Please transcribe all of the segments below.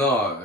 no.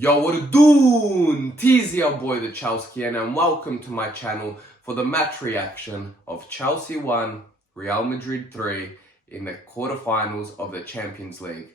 Yo, what it doon? Tease your boy the Chelsea and welcome to my channel for the match reaction of Chelsea 1, Real Madrid 3 in the quarterfinals of the Champions League.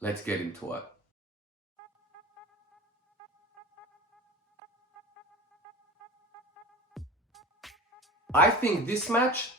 Let's get into it. I think this match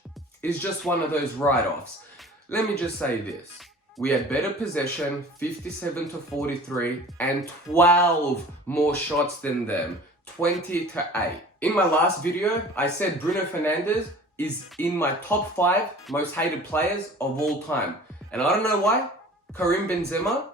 is just one of those write-offs. Let me just say this. We had better possession, 57-43, and 12 more shots than them, 20-8. In my last video, I said Bruno Fernandes is in my top 5 most hated players of all time. And I don't know why, Karim Benzema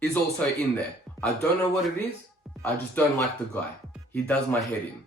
is also in there. I don't know what it is, I just don't like the guy. He does my head in.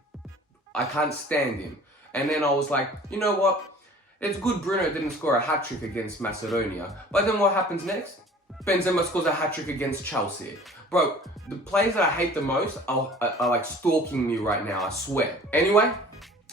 I can't stand him. And then I was like, you know what? It's good Bruno didn't score a hat-trick against Macedonia. But then what happens next? Benzema scores a hat-trick against Chelsea. Bro, the players that I hate the most are like stalking me right now, I swear. Anyway,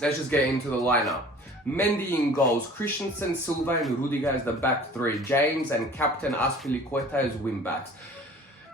let's just get into the lineup. Mendy in goals, Christensen, Silva and Rudiger as the back three. James and captain Azpilicueta as wing-backs.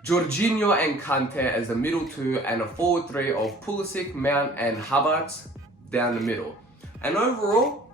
Jorginho and Kante as the middle two, and a forward three of Pulisic, Mount and Havertz down the middle. And overall,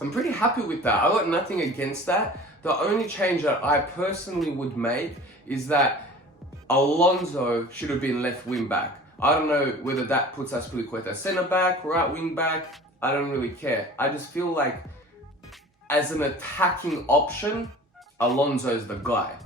I'm pretty happy with that. I got nothing against that. The only change that I personally would make is that Alonso should have been left wing back. I don't know whether that puts Azpilicueta centre back, right wing back. I don't really care. I just feel like as an attacking option, Alonso's the guy,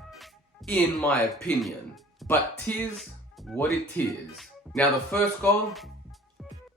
in my opinion. But 'tis what it is. Now the first goal,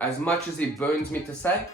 as much as it burns me to say,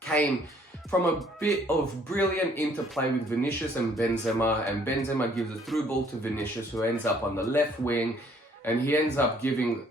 came from a bit of brilliant interplay with Vinicius and Benzema gives a through ball to Vinicius, who ends up on the left wing, and he ends up giving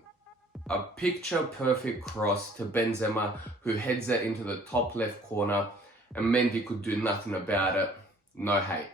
a picture-perfect cross to Benzema, who heads it into the top left corner, and Mendy could do nothing about it. No hate.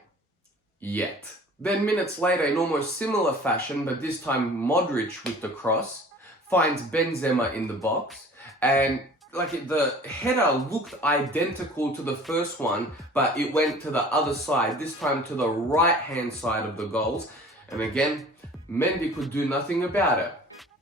Yet. Then minutes later, in almost similar fashion, but this time Modric with the cross, finds Benzema in the box, and like the header looked identical to the first one, but it went to the other side, this time to the right-hand side of the goals. And again, Mendy could do nothing about it.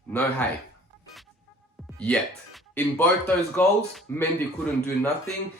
No hate. Yet. In both those goals, Mendy couldn't do nothing.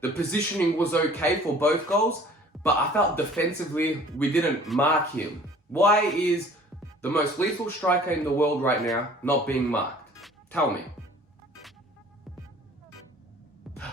The positioning was okay for both goals, but I felt defensively we didn't mark him. Why is the most lethal striker in the world right now not being marked? Tell me.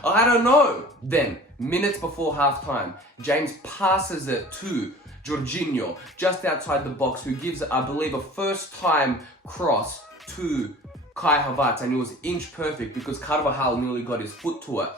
I don't know. Then, minutes before halftime, James passes it to Jorginho just outside the box, who gives, I believe, a first-time cross to Kai Havertz, and it was inch perfect because Carvajal nearly got his foot to it.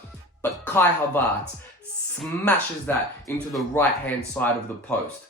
But Kai Havertz smashes that into the right-hand side of the post,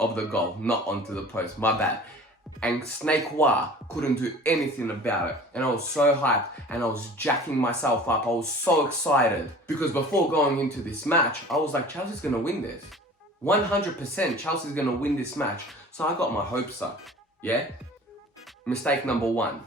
of the goal, not onto the post, my bad. And Snake Wa couldn't do anything about it. And I was so hyped and I was jacking myself up. I was so excited because before going into this match, I was like, Chelsea's gonna win this. 100% Chelsea's gonna win this match. So I got my hopes up, yeah? Mistake number 1,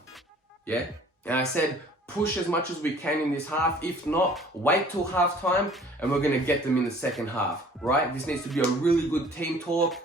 yeah? And I said, push as much as we can in this half. If not, wait till halftime and we're gonna get them in the second half, right? This needs to be a really good team talk.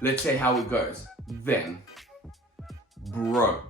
Let's see how it goes. Then, bro,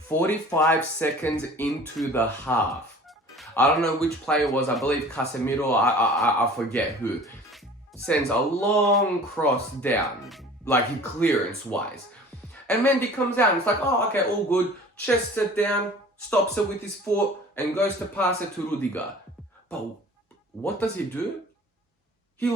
45 seconds into the half, I don't know which player it was, I believe Casemiro, I forget who, sends a long cross down, like clearance-wise. And Mendy comes out and it's like, oh, okay, all good, chests it down, stops it with his foot, and goes to pass it to Rudiger. But what does he do? He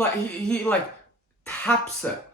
taps it.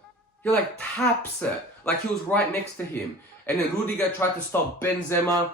He taps it, like he was right next to him. And then Rudiger tried to stop Benzema.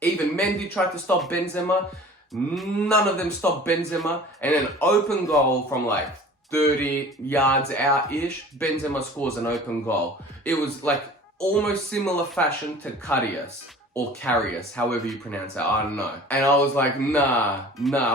Even Mendy tried to stop Benzema. None of them stopped Benzema. And an open goal from like 30 yards out-ish, Benzema scores an open goal. It was like almost similar fashion to Karius, or Karius, however you pronounce it, I don't know. And I was like, nah,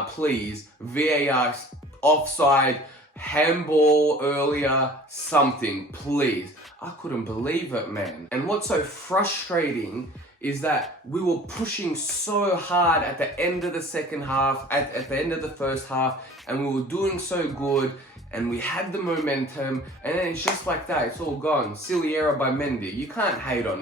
please, VAR, offside, handball earlier, something, please. I couldn't believe it, man. And what's so frustrating is that we were pushing so hard at the end of the second half, at the end of the first half, and we were doing so good, and we had the momentum, and then it's just like that, it's all gone. Silly error by Mendy. You can't hate on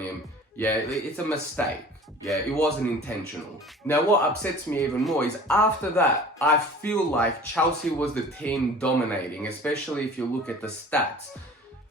him. Yeah, it's a mistake. Yeah, it wasn't intentional. Now, what upsets me even more is after that, I feel like Chelsea was the team dominating, especially if you look at the stats.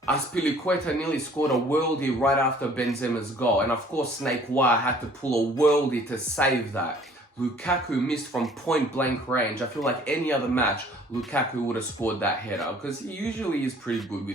Azpilicueta nearly scored a worldie right after Benzema's goal, and of course Snake Wah had to pull a worldie to save that. Lukaku missed from point blank range. I feel like any other match, Lukaku would have scored that header because he usually is pretty good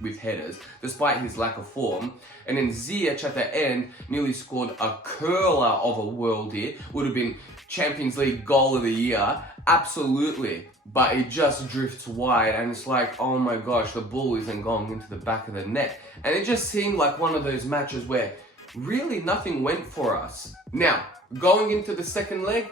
with headers, despite his lack of form. And then Ziyech at the end nearly scored a curler of a worldie. Would have been Champions League goal of the year, absolutely. But it just drifts wide, and it's like, oh my gosh, the ball isn't going into the back of the net. And it just seemed like one of those matches where really nothing went for us. Now, going into the second leg,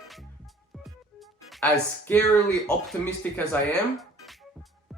as scarily optimistic as I am,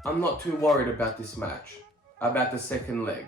I'm not too worried about this match, about the second leg.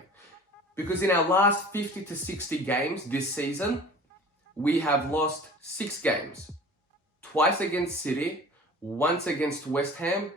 Because in our last 50 to 60 games this season, we have lost 6 games. Twice against City, once against West Ham,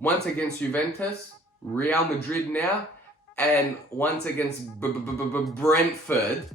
once against Juventus, Real Madrid now, and once against Brentford.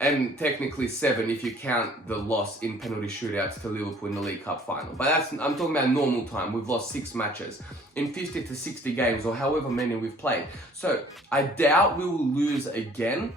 And technically 7 if you count the loss in penalty shootouts to Liverpool in the League Cup final. But I'm talking about normal time. We've lost 6 matches in 50 to 60 games or however many we've played. So I doubt we will lose again.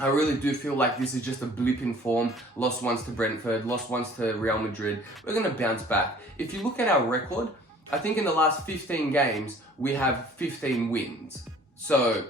I really do feel like this is just a blip in form. Lost once to Brentford, lost once to Real Madrid. We're going to bounce back. If you look at our record, I think in the last 15 games, we have 15 wins. So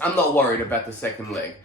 I'm not worried about the second leg.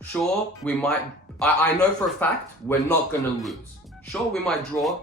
Sure, we might, I know for a fact we're not going to lose. Sure, we might draw.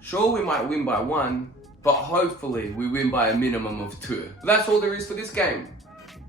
Sure, we might win by 1, but hopefully we win by a minimum of 2. That's all there is for this game.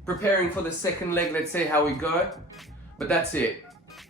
Preparing for the second leg, let's see how we go. But that's it.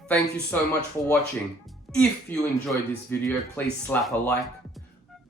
Thank you so much for watching. If you enjoyed this video, please slap a like,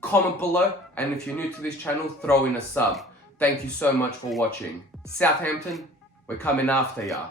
comment below, and if you're new to this channel, throw in a sub. Thank you so much for watching. Southampton, we're coming after ya.